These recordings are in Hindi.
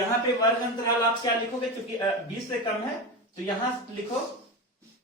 यहाँ पे वर्ग अंतराल आप क्या लिखोगे, क्योंकि 20 से कम है तो यहाँ लिखो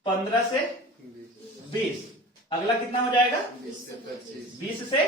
15 से 20। अगला कितना हो जाएगा, 20 से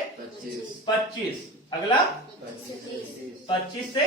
25। अगला 25 से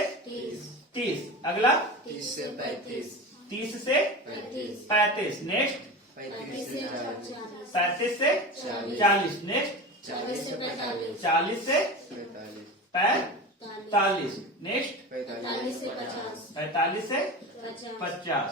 30। अगला 30 से 35। नेक्स्ट 35 से 40। नेक्स्ट 40 से 45। नेक्स्ट 45 से 50।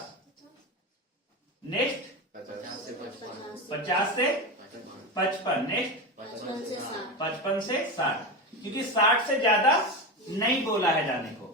नेक्स्ट 50 से 55। नेक्स्ट 55 से 60, क्योंकि 60 से ज्यादा नहीं बोला है जाने को।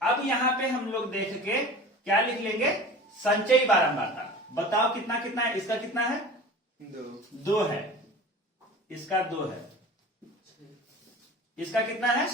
अब यहाँ पे हम लोग देख के क्या लिख लेंगे, संचयी बारंबारता। बताओ कितना कितना है, इसका कितना है, 2 है, इसका 2 है, इसका कितना है,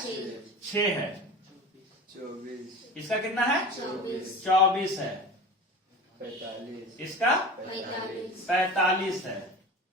6 है, 24, इसका कितना है, 24 है, 45, इसका 45 है,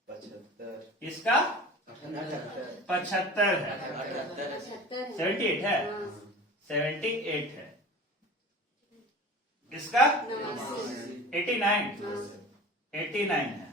75, इसका 75 है, 78 है, 78 है, इसका 89 है,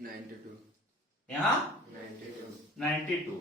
92, यहाँ 92,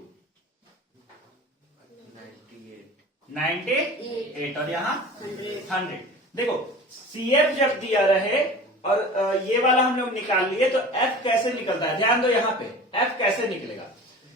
98 और यहाँ 100। देखो CF जब दिया रहे और ये वाला हम लोग निकाल लिए तो F कैसे निकलता है, ध्यान दो यहाँ पे F कैसे निकलेगा।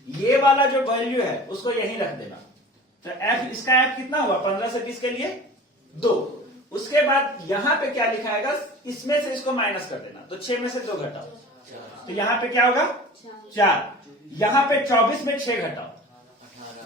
ये वाला जो वैल्यू है उसको यहीं रख देना, तो F, इसका F कितना हुआ 15 से 20 के लिए 2। उसके बाद यहाँ पे क्या लिखाएगा, इसमें से इसको माइनस कर देना, तो 6 में से 2 घटाओ, तो यहाँ पे क्या होगा 4। यहाँ पे 24 में 6 घटाओ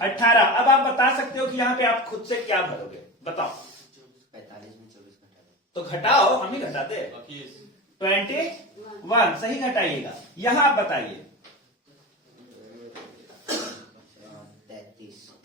18। अब आप बता सकते हो कि यहाँ पे आप खुद से क्या भरोगे, बताओ। 45 में 24 घटा दो, तो घटाओ, हम ही घटाते। 21 सही घटाइएगा। यहाँ आप बताइए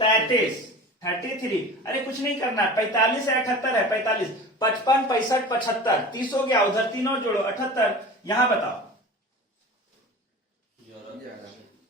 33, 33। अरे कुछ नहीं करना, 45 है 78 है, 45, 55, 65, 75, 30 हो गया, उधर 3 और जोड़ो 78। यहाँ बताओ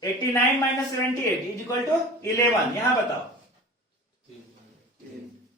89 माइनस 78 इज इक्वल टू 11। यहाँ बताओ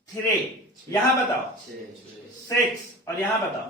3, यहाँ बताओ 6 और यहाँ बताओ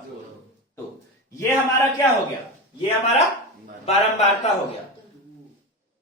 2। ये हमारा क्या हो गया, ये हमारा बारंबारता हो गया।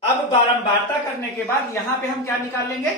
अब बारंबारता करने के बाद यहाँ पे हम क्या निकालेंगे,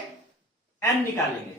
n निकालेंगे।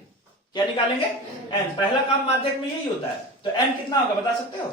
क्या निकालेंगे, n। पहला काम माध्यक में यही होता है, तो n कितना होगा बता सकते हो,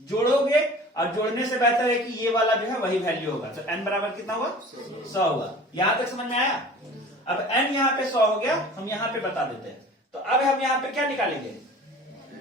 जोड़ोगे, और जोड़ने से बेहतर है कि ये वाला जो है वही वैल्यू होगा, तो n बराबर कितना हुआ 100 हुआ। यहां तक समझ में आया। अब n यहाँ पे 100 हो गया, हम यहाँ पे बता देते हैं। तो अब हम यहाँ पे क्या निकालेंगे,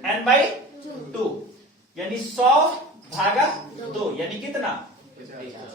n/2, यानी 100 भागा 2, यानी कितना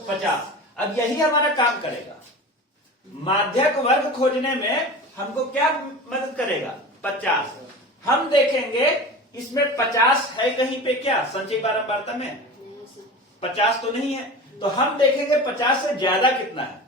50। अब यही हमारा काम करेगा, माध्यक वर्ग खोजने में हमको क्या मदद करेगा, 50। हम देखेंगे इसमें 50 है कहीं पे, क्या संचयी बारंबारता में 50 तो नहीं है, तो हम देखेंगे 50 से ज्यादा कितना है,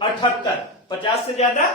78। 50 से ज्यादा,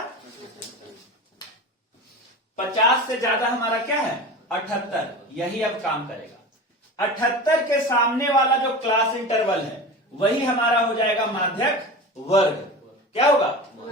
50 से ज्यादा हमारा क्या है 78। यही अब काम करेगा। 78 के सामने वाला जो क्लास इंटरवल है वही हमारा हो जाएगा माध्यक वर्ग। क्या होगा,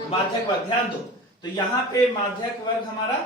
माध्यक वर्ग। ध्यान दो, तो यहां पे माध्यक वर्ग हमारा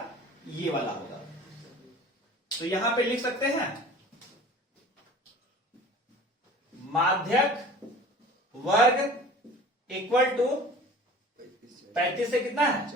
ये वाला होगा, तो यहां पे लिख सकते हैं माध्यक वर्ग इक्वल टू 35 से कितना है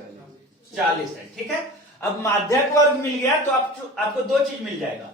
40 है। ठीक है, अब माध्यक वर्ग मिल गया तो आपको 2 चीज मिल जाएगा,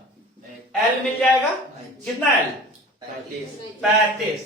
L मिल जाएगा, कितना L 35,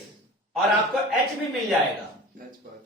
और आपको H भी मिल जाएगा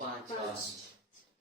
5।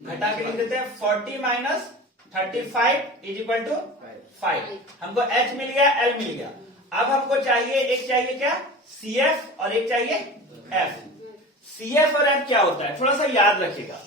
घटा के लिख देते हैं 40 माइनस 35 इज इक्वल टू 5। हमको H मिल गया, L मिल गया। अब हमको चाहिए, एक चाहिए क्या CF और एक चाहिए F। CF और F क्या होता है, थोड़ा सा याद रखिएगा।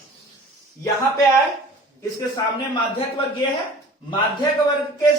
यहां पे आए, इसके सामने माध्यक वर्ग ये है, माध्यक वर्ग के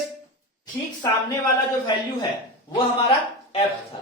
ठीक सामने वाला जो वैल्यू है वो हमारा F था।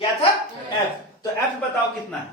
क्या था, F। तो F बताओ कितना है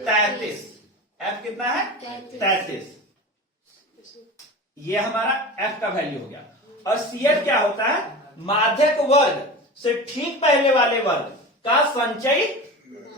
33। F कितना है 33। ये हमारा F का वैल्यू हो गया। और CF क्या होता है, माध्यक वर्ग से ठीक पहले वाले वर्ग का संचयी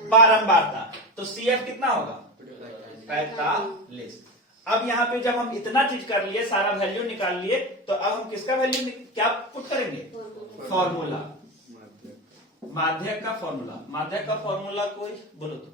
बारंबारता। तो CF कितना होगा 45। अब यहाँ पे जब हम इतना चीज कर लिए, सारा वैल्यू निकाल लिए, तो अब हम किसका वैल्यू क्या पुट करेंगे? फॉर्मूला, माध्यक का फॉर्मूला। माध्यक का फॉर्मूला कोई बोलो तो।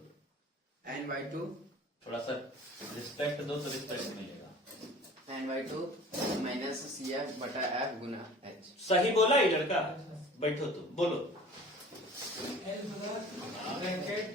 n/2 थोड़ा सा रिस्पेक्ट दो तो रिस्पेक्ट मिलेगा। n/2 माइनस CF बटा F गुना H। सही बोला ये लड़का? बैठो तो बोलो। Bracket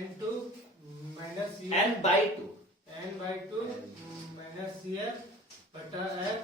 n2 minus n/2 n/2 minus CF बटा F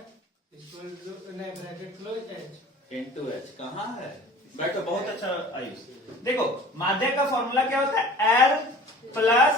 इक्वल टू नहीं bracket close H। into h कहाँ है? बैठो, बहुत अच्छा आयुष। देखो माध्यक का फॉर्मूला क्या होता है? L प्लस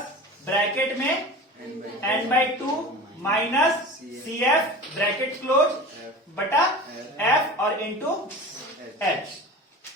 ब्रैकेट में n/2 minus CF bracket close बटा F और इंटू H।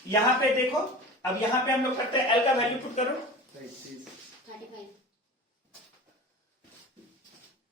यहाँ पे देखो, अब यहाँ पे हम लोग करते हैं L का वैल्यू पुट करो। 35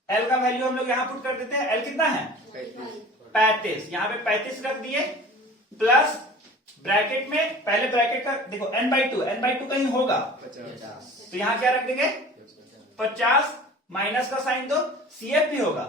L का वैल्यू हम लोग यहाँ पुट कर देते हैं। L कितना है? 35। यहाँ पे 35 रख दिए, प्लस ब्रैकेट में पहले ब्रैकेट का देखो n/2 कहीं होगा, 50 तो यहाँ क्या रख देंगे? 50 माइनस का साइन दो, CF भी होगा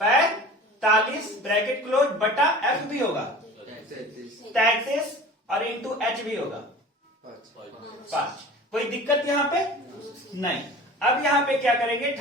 45 ब्रैकेट क्लोज बटा F भी होगा 33 और इंटू H भी होगा 5। कोई दिक्कत यहाँ पे नहीं। अब यहाँ पे क्या करेंगे?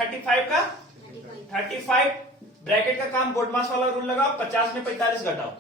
35 ब्रैकेट का काम बोर्डमास वाला रूल लगाओ, 50 में 45 घटाओ,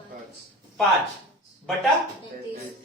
5 बटा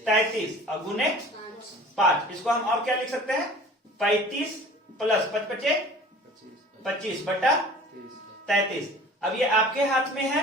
33 और गुने 5। इसको हम और क्या लिख सकते हैं? 35 प्लस 25 बटा 33। अब ये आपके हाथ में है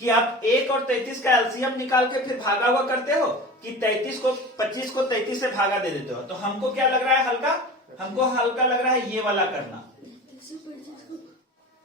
कि आप 1 और 33 का एलसीएम निकाल के फिर भागा हुआ करते हो कि 25 को 33 से भागा दे देते हो। तो हमको क्या लग रहा है हल्का? हमको हल्का लग रहा है ये वाला करना।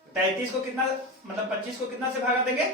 33 को कितना, मतलब 25 को कितना से भागा देंगे?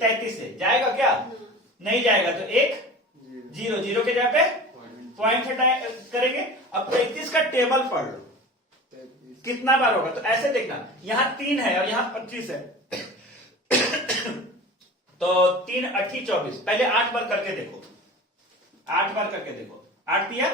33 से। जाएगा क्या? नहीं जाएगा, तो एक 0 के जगह पे पॉइंट हटाए करेंगे। अब 33 का टेबल पढ़ लो कितना बार होगा। तो ऐसे देखना, यहाँ 3 है और यहाँ 25 है, तो 3 8 24। पहले 8 बार करके देखो, 8 बार करके देखो। 8 दिया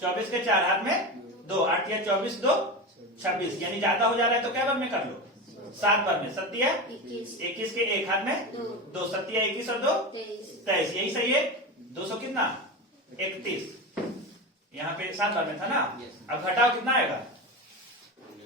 24 के 4 हाथ में 2, 8 दिया 24 2 26, यानी ज्यादा हो जा रहा है तो क्या बार में कर लो? 7 बार में। 7 दिया 21 के 1 हाथ में 2, 7 दिया 21 और 2 23, यही सही है। 200 कितना? 31। यहाँ पे 7 बार में था ना। अब घटाओ कितना आएगा?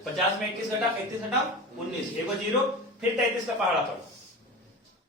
50 में 21 घटाओ, 31 घटाओ 19, एगो 0, फिर 33 का पहाड़ा पढ़ो।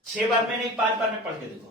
6 बार में नहीं 5 बार में पढ़ के देखो।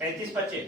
35 25,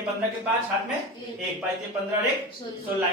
15 के 5 हाथ में 1, 15 और 1 16,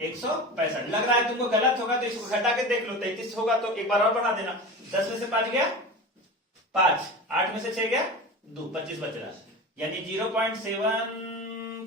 165। लग रहा है तुमको गलत होगा तो इसको घटा के देख लो। 33 होगा तो एक बार और बढ़ा देना। 10 में से 5 गया 5, 8 में से 6 गया 2, 25 बच रहा, यानी 0.7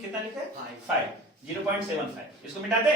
कितना लिखे? 5, 0.75। इसको मिटा दे,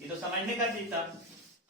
ये तो समझने का चीज था।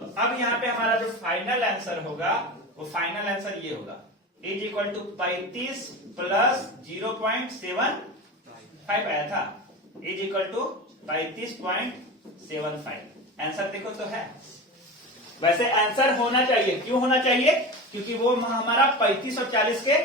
तो अब यहाँ पे हमारा जो फाइनल आंसर होगा वो फाइनल आंसर ये होगा, इज इक्वल टू 35 प्लस 0.75 आया था, इज इक्वल टू 35.75। आंसर देखो तो है। वैसे आंसर होना चाहिए, क्यों होना चाहिए? क्योंकि वो हमारा 35 और 40 के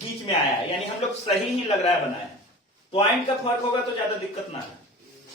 बीच में आया है, यानी हम लोग सही ही लग रहा है बनाया। पॉइंट का फर्क होगा तो ज्यादा दिक्कत ना है।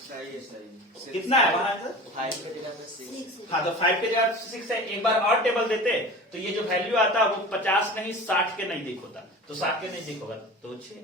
सही कितना है वहां आंसर? 5 के जगह पे 6। हाँ, तो 5 के जगह 6 है। एक बार और टेबल देते तो ये जो वैल्यू आता वो 50 नहीं 60 के नहीं दिख होता, तो 60 के नहीं दिख होगा तो 6।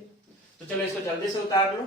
तो चलो इसको जल्दी से उतार लो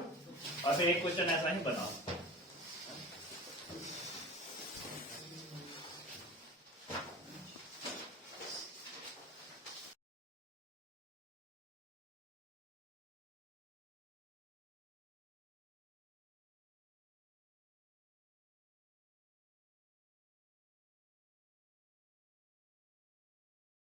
और फिर एक क्वेश्चन ऐसा ही बनाओ।